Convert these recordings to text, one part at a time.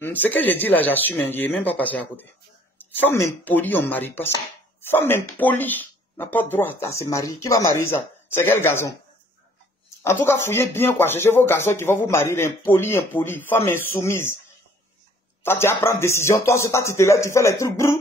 Ce que j'ai dit là, j'assume, je n'ai même pas passé à côté. Femme impolie, on ne marie pas ça. Femme impolie n'a pas droit à se marier. Qui va marier ça? C'est quel garçon? En tout cas, fouillez bien quoi. Cherchez vos garçons qui vont vous marier. Impoli. Femme insoumise. Toi, tu vas prendre décision. Toi, tu te lèves, tu fais les trucs brrr.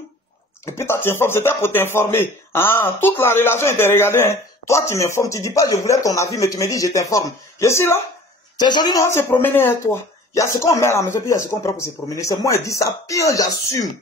Et puis toi, tu informes. C'était pour t'informer. Ah, toute la relation était regardée. Hein. Toi, tu m'informes. Tu dis pas, je voulais ton avis, mais tu me dis, je t'informe. Je suis là. C'est joli, non, se promener avec toi. Il y a ce qu'on met à la maison, puis il y a ce qu'on prend pour se promener. C'est moi, elle dit ça, pire, j'assume.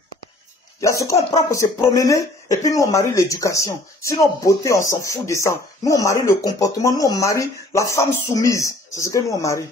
Il y a ce qu'on prend pour se promener, et puis nous, on marie l'éducation. Sinon, beauté, on s'en fout de ça. Nous, on marie le comportement, nous, on marie la femme soumise. C'est ce que nous, on marie.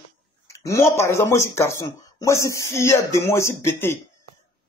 Moi, par exemple, moi, je suis garçon. Moi, je suis fier de moi, je suis bêté.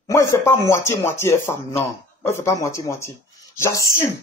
Moi, je ne fais pas moitié-moitié femme, non. Moi, je ne fais pas moitié-moitié. J'assume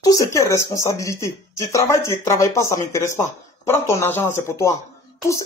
tout ce qui est responsabilité. Tu travailles, tu ne travailles pas, ça ne m'intéresse pas. Prends ton argent, c'est pour toi.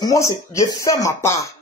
Moi, j'ai fait ma part.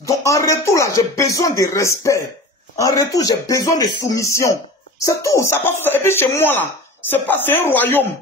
Donc, en retour, là, j'ai besoin de respect. En retour, j'ai besoin de soumission. C'est tout. Ça passe. Et puis, chez moi, là, c'est un royaume.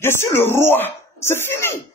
Je suis le roi. C'est fini.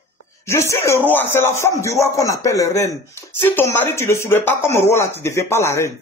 Je suis le roi. C'est la femme du roi qu'on appelle reine. Si ton mari, tu ne le soulèves pas comme roi, là, tu ne deviens pas la reine.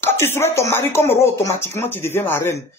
Quand tu soulèves ton mari comme roi, automatiquement, tu deviens la reine.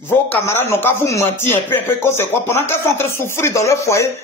Vos camarades n'ont qu'à vous mentir un peu, comme c'est quoi. Pendant qu'elles sont en train de souffrir dans leur foyer,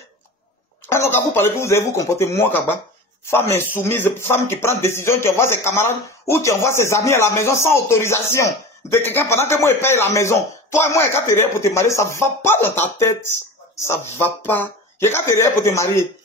elles n'ont qu'à vous parler, vous allez vous comporter, moi, Kaba. Femme insoumise, femme qui prend décision, qui envoie ses camarades ou qui envoie ses amis à la maison sans autorisation de quelqu'un pendant que moi je paye la maison. Toi et moi, quand tu es derrière pour te marier, ça ne va pas dans ta tête. Ça ne va pas. Et quand tu es derrière pour te marier,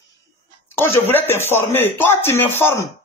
quand je voulais t'informer, toi tu m'informes.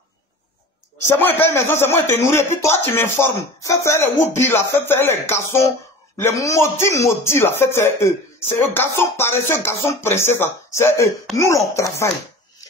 C'est moi qui paye la maison, c'est moi qui te nourris, et puis toi tu m'informes. Faites ça les woubi là, faites ça les garçons, les maudits là, faites ça eux. C'est eux, garçons paresseux, garçons princesses là, c'est eux. Nous on travaille.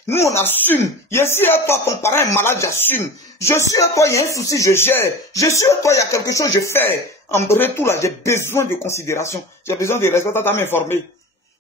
Nous, on assume. Je suis à toi, ton parent est malade, j'assume. Je suis à toi, il y a un souci, je gère. Je suis à toi, il y a quelque chose, je fais. En retour, là, j'ai besoin de considération. J'ai besoin de respect. T'as m'informer.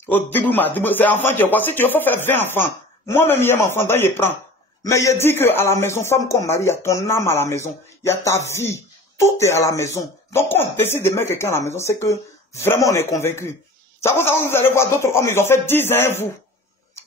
Au début, c'est enfant qui est quoi? Si tu veux, faut faire 20 enfants. Moi-même, il y a un enfant, dans il prend. Mais il dit qu'à la maison, femme comme mari, il y a ton âme à la maison. Il y a ta vie. Tout est à la maison. Donc, quand on décide de mettre quelqu'un à la maison, c'est que vraiment, on est convaincu. Ça vous allez voir d'autres hommes, ils ont fait 10 ans, vous.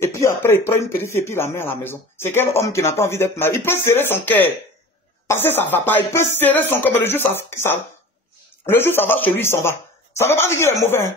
Et puis après, il prend une petite fille et puis il la met à la maison. C'est quel homme qui n'a pas envie d'être marié? Il peut serrer son cœur. Parce que ça ne va pas. Il peut serrer son cœur, mais le jour ça va chez lui, il s'en va. Ça ne veut pas dire qu'il est mauvais. Hein.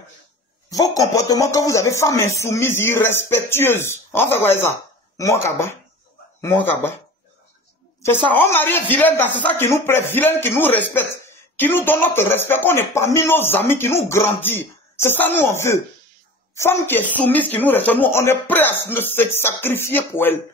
Vos comportements, quand vous avez femme insoumise, irrespectueuse. On fait quoi ça? Moi, Kaba. C'est ça. On marie vilaine, c'est ça qui nous plaît. Vilaine qui nous respecte. Qui nous donne notre respect. Qu'on est parmi nos amis, qui nous grandit. C'est ça, nous, on veut. Femme qui est soumise, qui nous respecte, nous, on est prêt à se sacrifier pour elle.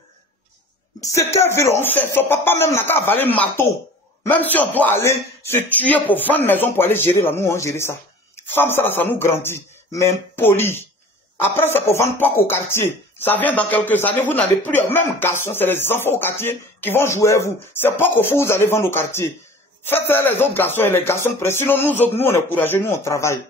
Ce qu'elle veut, on fait. Son papa même n'a qu'à avaler marteau. Même si on doit aller se tuer pour vendre maison pour aller gérer là, nous, on gère ça. Femme, ça, là, ça nous grandit. Mais poli. Après, c'est pour vendre pas qu'au quartier. Ça vient dans quelques années, vous n'allez plus. Même garçons, c'est les enfants au quartier qui vont jouer à vous. C'est pas qu'au fond, vous allez vendre au quartier. Faites ça les autres garçons et les garçons près. Sinon, nous autres, nous, on est courageux, nous, on travaille.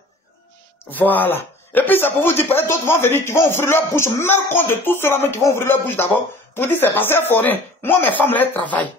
Voilà. Et puis c'est pour vous dire, peut-être d'autres vont venir, qui vont ouvrir leur bouche, même compte de tous ceux-là qui vont ouvrir leur bouche d'abord, pour dire c'est passé à forain. Moi, mes femmes, là, elles travaillent.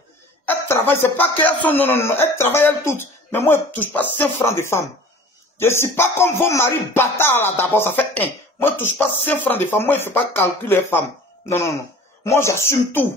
Elles travaillent, c'est pas qu'elles sont, non, elles travaillent elles toutes. Mais moi, je ne touche pas 5 francs de femmes. Je ne suis pas comme vos maris bâtards là d'abord, ça fait 1. Moi, je ne touche pas 5 francs de femmes. Moi, je ne fais pas calculer les femmes. Non. Moi, j'assume tout.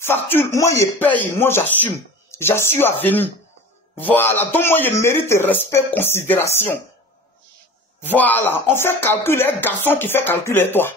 Facture, moi, je paye, moi, j'assume. J'assure à venir. Voilà, donc moi, je mérite respect, considération. Voilà, on fait calculer un garçon qui fait calculer toi.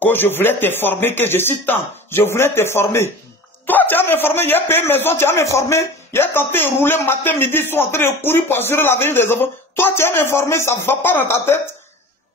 Quand je voulais t'informer que je suis temps, je voulais t'informer. Toi, tu as m'informé, il y a payé maison, tu as m'informé, il y a tenté de rouler matin, midi, ils sont en train de courir pour assurer l'avenir des enfants. Toi, tu as m'informé, ça ne va pas dans ta tête.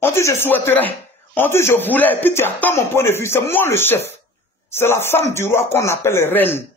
On dit je souhaiterais, on dit je voulais, et puis tu attends mon point de vue, c'est moi le chef. C'est la femme du roi qu'on appelle reine.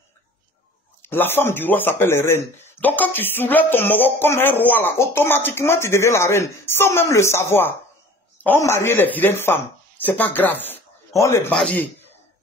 La femme du roi s'appelle reine. Donc quand tu soulèves ton moro comme un roi là, automatiquement tu deviens la reine, sans même le savoir. On marie les vilaines femmes, c'est pas grave. On les marie.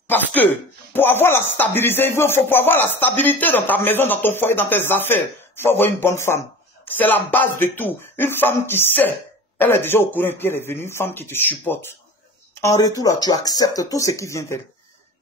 Parce que pour avoir la stabilité, il faut avoir la stabilité dans ta maison, dans ton foyer, dans tes affaires. Il faut avoir une bonne femme. C'est la base de tout. Une femme qui sait, elle est déjà au courant, puis elle est venue, une femme qui te supporte. En retour là, tu acceptes tout ce qui vient d'elle.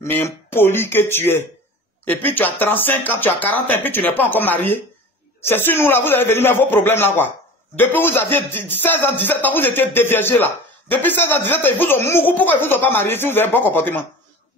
Mais impoli que tu es. Et puis tu as 35 ans, tu as 40 ans, et puis tu n'es pas encore marié. C'est sur nous là, vous allez venir mettre vos problèmes là quoi. Depuis vous aviez 16 ans, 17 ans, vous étiez déviergés là. Depuis 16 ans, 17 ans, ils vous ont mouru, pourquoi ils ne vous ont pas marié si vous avez un bon comportement?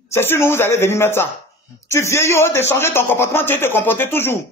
C'est sur nous, vous allez venir mettre ça. Tu vieillis au lieu de changer ton comportement, tu te comporter toujours.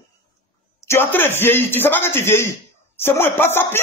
Tu es en train de vieillir, tu ne sais pas que tu vieillis. C'est moi, pas ça pire.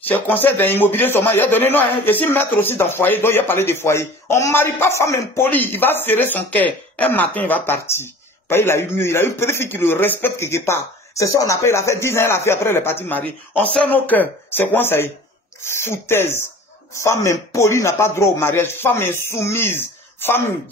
J'ai conseil d'un immobilier seulement, il a donné non, hein. Je suis maître aussi dans le foyer, donc il a parlé de foyer. On ne marie pas femme impolie, il va serrer son cœur. Un matin, il va partir. Parce qu'il a eu mieux, il a eu une petite fille qui le respecte quelque part. C'est ça, on appelle, il a fait 10 ans, il a fait, après il est parti marier. On sait nos cœurs. C'est quoi ça y est? Foutaise. Femme impolie n'a pas droit au mariage. Femme insoumise. Femme,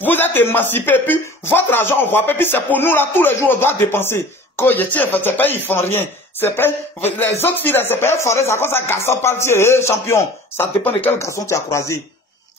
vous êtes émancipés, puis votre argent, on voit pas, puis c'est pour nous là, tous les jours, on doit dépenser. Quand c'est pas, ils font rien. C'est pas, les autres filles, c'est pas, forêt, ça cause un garçon parti, champion. Ça dépend de quel garçon tu as croisé.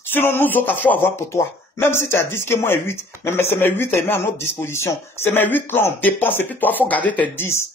Sinon, nous autres, il faut avoir pour toi. Même si tu as 10, que moi 8, mais c'est mes 8 et mis à notre disposition. C'est mes 8 là, on dépense, et puis toi, il faut garder tes 10.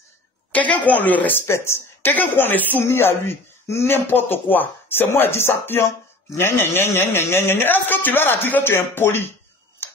Quelqu'un qu'on le respecte. Quelqu'un qu'on est soumis à lui. N'importe quoi. C'est moi qui dis ça, bien. Est-ce que tu leur as dit que tu es impoli?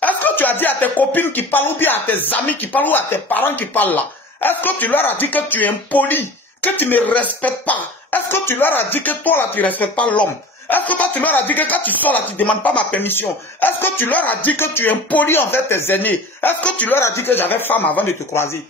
Est-ce que tu as dit à tes copines qui parlent ou bien à tes amis qui parlent ou à tes parents qui parlent là? Est-ce que tu leur as dit que tu es impoli? Que tu ne respectes pas? Est-ce que tu leur as dit que toi là tu ne respectes pas l'homme? Est-ce que toi tu leur as dit que quand tu sors là tu ne demandes pas ma permission? Est-ce que tu leur as dit que tu es impoli envers tes aînés? Est-ce que tu leur as dit que j'avais femme avant de te croiser?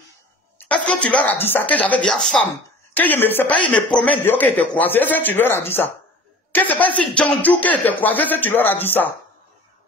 Est-ce que tu leur as dit ça, que j'avais déjà femme? Que c'est pas ils me promènent dehors qu'ils étaient croisés? Est-ce que tu leur as dit ça? Que c'est pas si Djandjou qui était croisé, que tu leur as dit ça.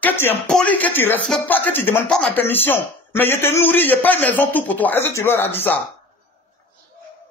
Que tu es impoli, que tu ne respectes pas, que tu ne demandes pas ma permission. Mais je te nourris, je paye maison tout pour toi. Est-ce que tu leur as dit ça?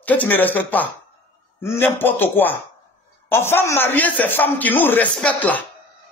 Que tu ne respectes pas. N'importe quoi. On va marier ces femmes qui nous respectent là.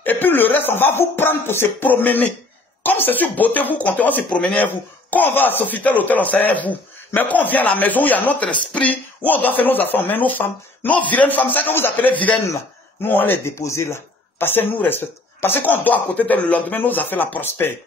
Et puis le reste, on va vous prendre pour se promener. Comme c'est sur beauté, vous comptez, on se promener à vous. Quand on va à Sofitel Hôtel, on sait à vous. Mais quand on vient à la maison où il y a notre esprit, où on doit faire nos affaires, on met nos femmes. Nos vilaines femmes, c'est ça que vous appelez vilaines là. Nous, on les dépose là. Parce qu'elles nous respectent. Parce qu'on doit à côté de le lendemain, nos affaires la prospèrent.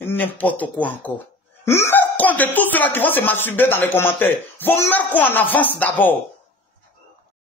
N'importe quoi encore. Mets compte de tout ceux-là qui vont se masturber dans les commentaires. Vos mères qu'on en avance d'abord.